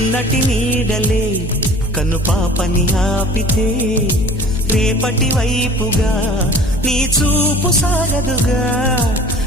నటి నీడలే కను పాపని ఆపితే రేపటి వైపుగా నీ చూపు సాగదుగా.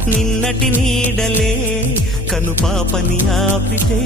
నిన్నటి నీడలే కను పాపని ఆపితే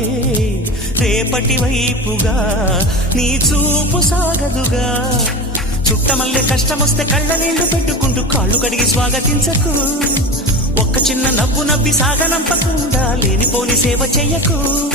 రేపటి వైపుగా నీ చూపు సాగదుగా. చుట్టమల్లే కష్టమొస్తే కళ్ళ నీళ్లు పెట్టుకుంటూ కాళ్ళు కడిగి స్వాగతించకు. ఒక్క చిన్న నవ్వు నవ్వి సాగనంపకుండా లేనిపోని సేవ చెయ్యకు.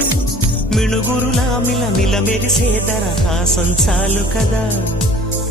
మిణుగురులా మిలమిల మెరిసే దరహాసం చాలు కదా.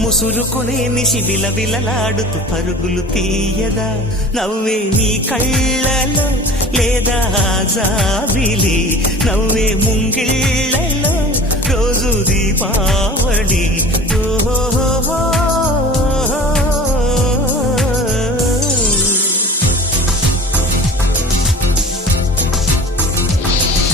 ముసురుకునే నిశి విలవిలలాడుతూ పరుగులు తీయదా. నవ్వే నీ కళ్ళలో లేదా జాబిలి, నవ్వే ముంగిళ్ళలో రోజు దీపావళి.